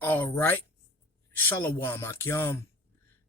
All right. Shalom, Akyam.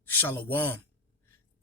Shalom.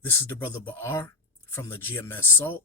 This is the brother Ba'ar from the GMS Salt,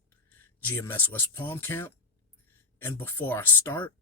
GMS West Palm Camp. And before I start,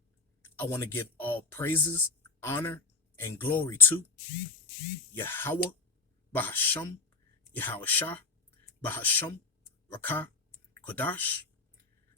I want to give all praises, honor, and glory to Yahweh, Bahasham, Yahweh Shah, Bahasham, Rakah, Kodash.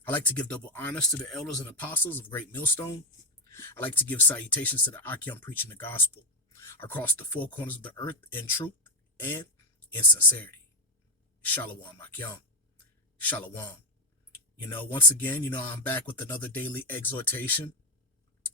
I like to give double honors to the elders and apostles of Great Millstone. I like to give salutations to the Akyam preaching the gospel across the four corners of the earth in truth and in sincerity. Shalom, Akyam. Shalom. Once again, I'm back with another daily exhortation,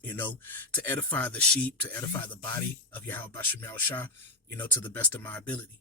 to edify the sheep, to edify the body of Yahweh Basham Shah, to the best of my ability.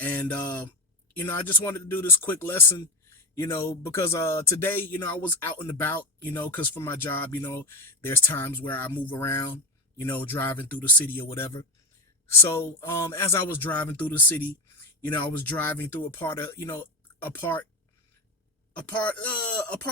And, I just wanted to do this quick lesson, because today, I was out and about, because for my job, there's times where I move around, driving through the city or whatever. So as I was driving through the city, I was driving through a part of, a part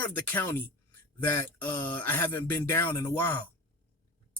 of the county that I haven't been down in a while.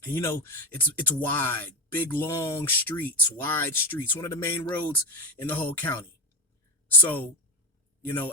And, it's wide, big, long streets, wide streets, one of the main roads in the whole county. So,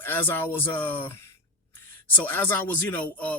as I was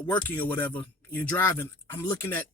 working or whatever, driving, I'm looking at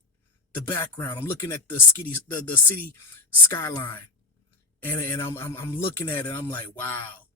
the background. I'm looking at the city skyline, and I'm looking at it. I'm like, wow,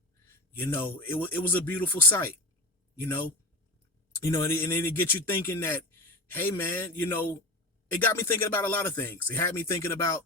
it was a beautiful sight, and it gets you thinking that, hey man, it got me thinking about a lot of things. It had me thinking about,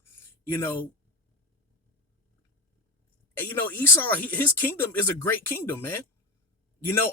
Esau, his kingdom is a great kingdom, man.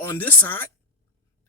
On this side,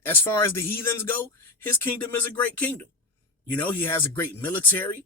as far as the heathens go, his kingdom is a great kingdom. He has a great military,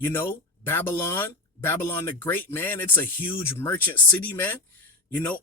Babylon the Great, man. It's a huge merchant city, man.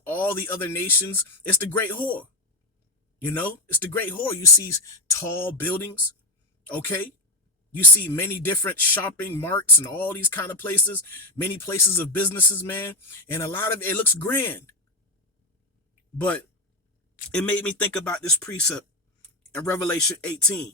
All the other nations, it's the great whore. It's the great whore. You see tall buildings, okay? You see many different shopping marts and all these kind of places, many places of businesses, man. And a lot of it looks grand. But it made me think about this precept in Revelation 18.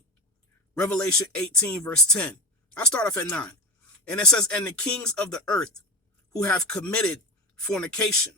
Revelation 18, verse 10. I'll start off at 9. And it says, and the kings of the earth who have committed fornication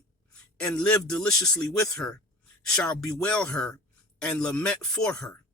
and lived deliciously with her shall bewail her and lament for her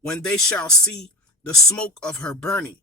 when they shall see the smoke of her burning,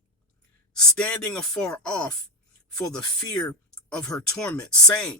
standing afar off for the fear of her torment, saying,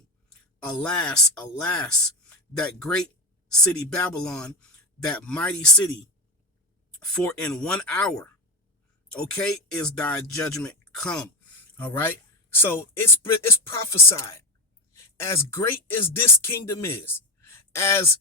alas, alas, that great city Babylon, that mighty city, for in 1 hour, okay, is thy judgment come. All right. So it's prophesied, as great as this kingdom is, as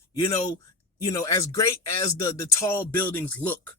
as great as the tall buildings look,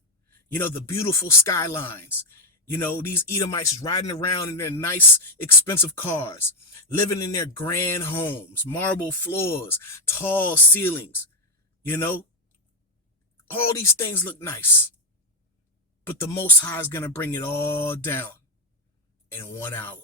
the beautiful skylines, these Edomites riding around in their nice, expensive cars, living in their grand homes, marble floors, tall ceilings, all these things look nice. But the Most High is going to bring it all down in 1 hour.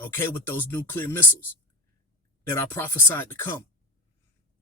Okay, with those nuclear missiles that are prophesied to come.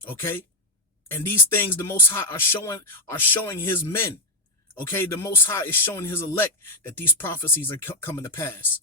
Okay? And these things the Most High are showing his men. Okay, the Most High is showing his elect that these prophecies are coming to pass.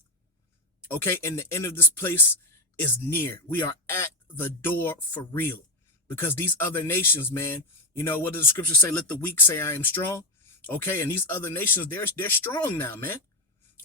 Okay, and the end of this place is near. We are at the door for real. Because these other nations, man, what does the scripture say? Let the weak say I am strong. Okay, and these other nations, they're strong now, man.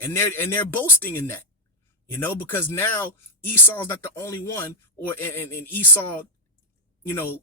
And they're boasting in that. Because now Esau's not the only one, and Esau, the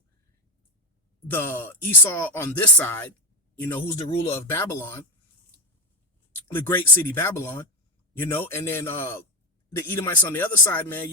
Esau on this side, who's the ruler of Babylon, the great city Babylon, and then the Edomites on the other side, man,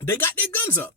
they got their guns up.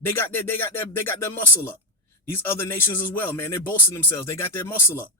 They got their muscle up. These other nations as well, man, they're boasting themselves. They got their muscle up.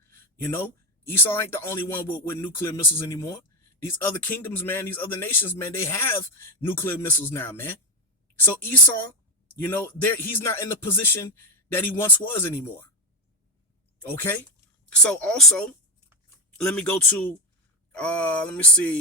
Esau ain't the only one with nuclear missiles anymore. These other kingdoms, man, these other nations, man, they have nuclear missiles now, man. So Esau, he's not in the position that he once was anymore. Okay? So also, let me go to,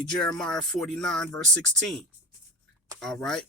Jeremiah 49, verse 16. All right?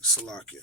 Salakia.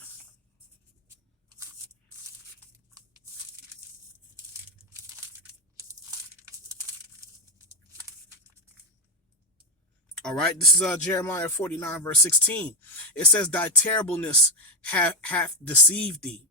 All right, this is Jeremiah 49, verse 16. It says, thy terribleness hath deceived thee.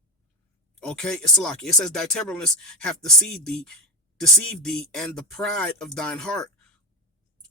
Okay, it's Salaki. It says, thy terribleness hath deceived thee, and the pride of thine heart,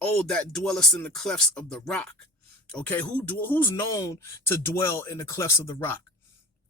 O that dwellest in the clefts of the rock. Okay, who's known to dwell in the clefts of the rock?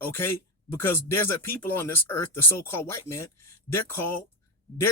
Okay, because there's a people on this earth, the so-called white man, they're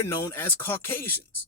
known as Caucasians.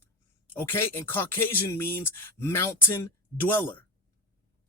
Okay, and Caucasian means mountain dweller.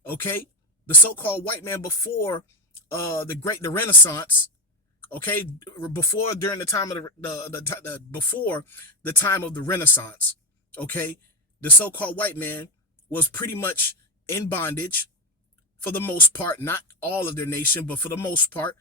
Okay, the so-called white man before the Renaissance, okay, before during the time of before the time of the Renaissance, okay, the so-called white man was pretty much in bondage for the most part, not all of their nation, but for the most part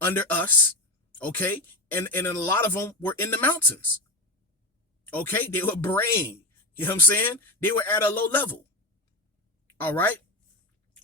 under us, okay, and a lot of them were in the mountains. Okay, they were braying. You know what I'm saying? They were at a low level. All right.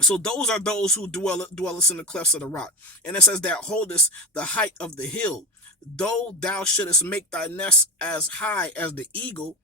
So those are those who dwellest in the clefts of the rock. And it says that holdest the height of the hill. Though thou shouldest make thy nest as high as the eagle,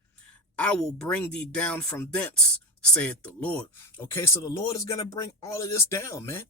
I will bring thee down from thence, saith the Lord. Okay, so the Lord is going to bring all of this down, man.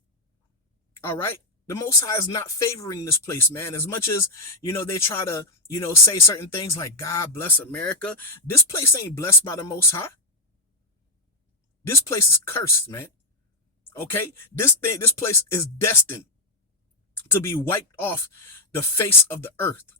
All right. The Most High is not favoring this place, man. As much as, they try to, say certain things like God bless America, this place ain't blessed by the Most High. This place is cursed, man. Okay? This place is destined to be wiped off the face of the earth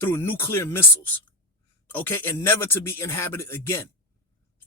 through nuclear missiles. Okay? And never to be inhabited again.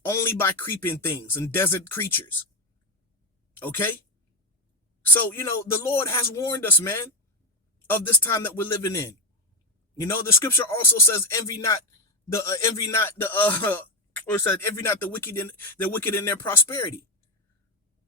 Only by creeping things and desert creatures. Okay? So, the Lord has warned us, man, of this time that we're living in. The scripture also says, envy not the wicked in their prosperity.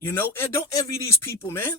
And don't envy these people, man.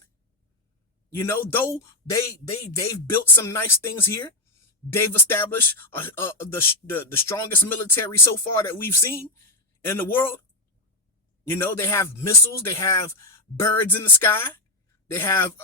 Though they've built some nice things here, they've established the strongest military so far that we've seen in the world. They have missiles, they have birds in the sky. They have,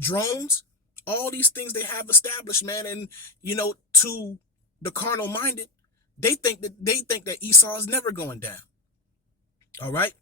drones, all these things they have established, man. And, to the carnal minded, they think that Esau is never going down. All right.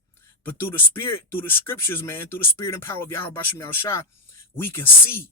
But through the spirit, through the scriptures, man, through the spirit and power of Yahweh Basham Yahushua, we can see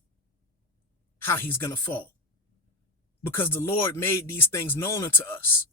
how he's going to fall, because the Lord made these things known unto us.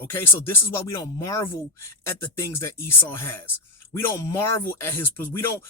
Okay. So this is why we don't marvel at the things that Esau has. We don't marvel at we don't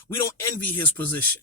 envy his position.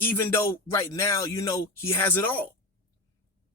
Even though right now, he has it all.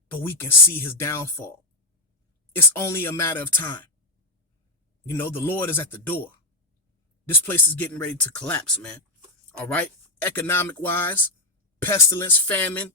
But we can see his downfall. It's only a matter of time. The Lord is at the door. This place is getting ready to collapse, man. All right? Economic wise, pestilence, famine.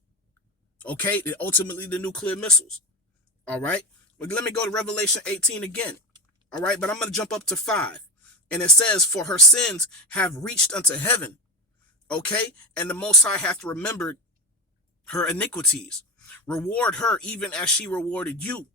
Okay? And ultimately the nuclear missiles. All right? But let me go to Revelation 18 again. All right? But I'm going to jump up to 5. And it says, for her sins have reached unto heaven. Okay? And the Most High hath remembered her iniquities. Reward her even as she rewarded you.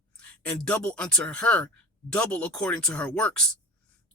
And double unto her, double according to her works.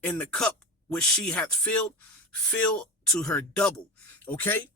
In the cup which she hath filled, fill to her double. Okay?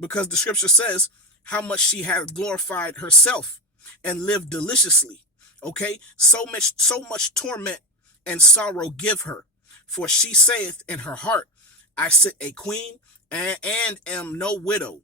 Because the scripture says how much she hath glorified herself and lived deliciously. Okay? So much torment and sorrow give her. For she saith in her heart, I sit a queen and am no widow,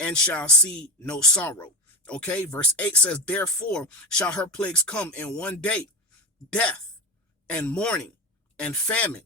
and shall see no sorrow. Okay, verse 8 says, therefore shall her plagues come in one day, death and mourning and famine,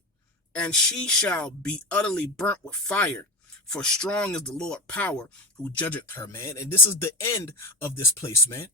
and she shall be utterly burnt with fire. For strong is the Lord power who judgeth her, man. And this is the end of this place, man.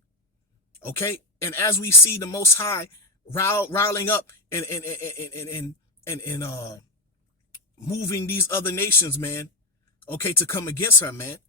Okay, and as we see the Most High riling up and moving these other nations, man, okay, to come against her, man.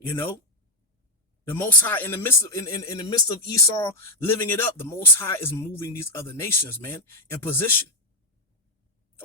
The Most High in the midst of Esau living it up, the Most High is moving these other nations, man, in position.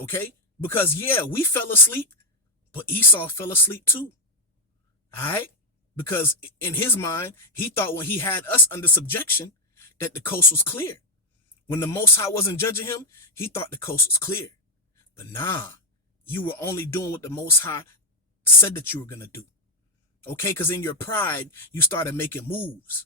Okay? Because we fell asleep, but Esau fell asleep too. All right? Because in his mind, he thought when he had us under subjection that the coast was clear. When the Most High wasn't judging him, he thought the coast was clear. But nah, you were only doing what the Most High said that you were going to do. Okay, because in your pride, you started making moves.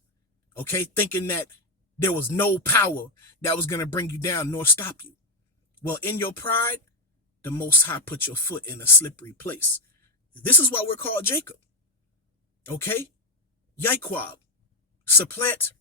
Okay, thinking that there was no power that was going to bring you down nor stop you. Well, in your pride, the Most High put your foot in a slippery place. This is why we're called Jacob. Okay? Yaiquab, supplant,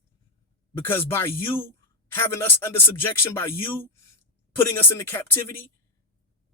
because by you having us under subjection, by you putting us into captivity,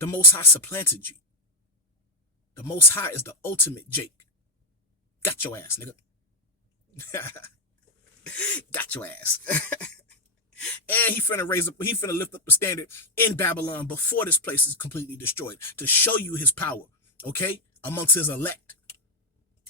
the Most High supplanted you. The Most High is the ultimate Jake. Got your ass, nigga. Got your ass. And he finna lift up the standard in Babylon before this place is completely destroyed to show you his power, okay, amongst his elect.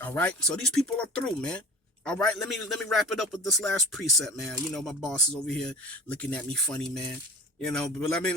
All right, so these people are through, man. All right, let me wrap it up with this last precept, man. You know, my boss is over here looking at me funny, man. You know, but let me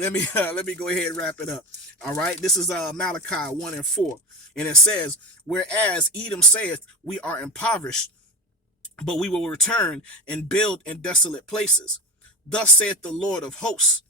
go ahead and wrap it up. All right, this is Malachi 1:4, and it says, "Whereas Edom saith, we are impoverished, but we will return and build in desolate places. Thus saith the Lord of hosts,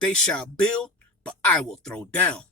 they shall build, but I will throw down,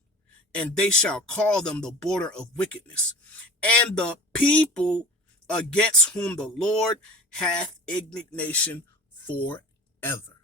and they shall call them the border of wickedness, and the people against whom the Lord hath indignation forever."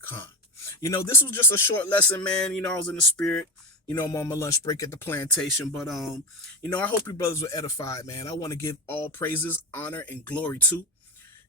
Come. You know, this was just a short lesson, man. You know, I was in the spirit. You know, I'm on my lunch break at the plantation. But, you know, I hope you brothers were edified, man. I want to give all praises, honor, and glory to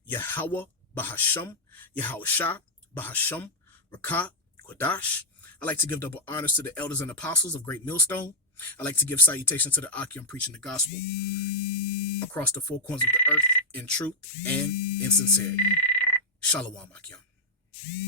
Yahweh Bahasham, Yahweh Shah, Bahasham, Rakat, Kodash. I like to give double honors to the elders and apostles of Great Millstone. I like to give salutations to the Akim preaching the gospel across the four corners of the earth in truth and in sincerity. Shalom, Akim.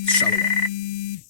Shalom.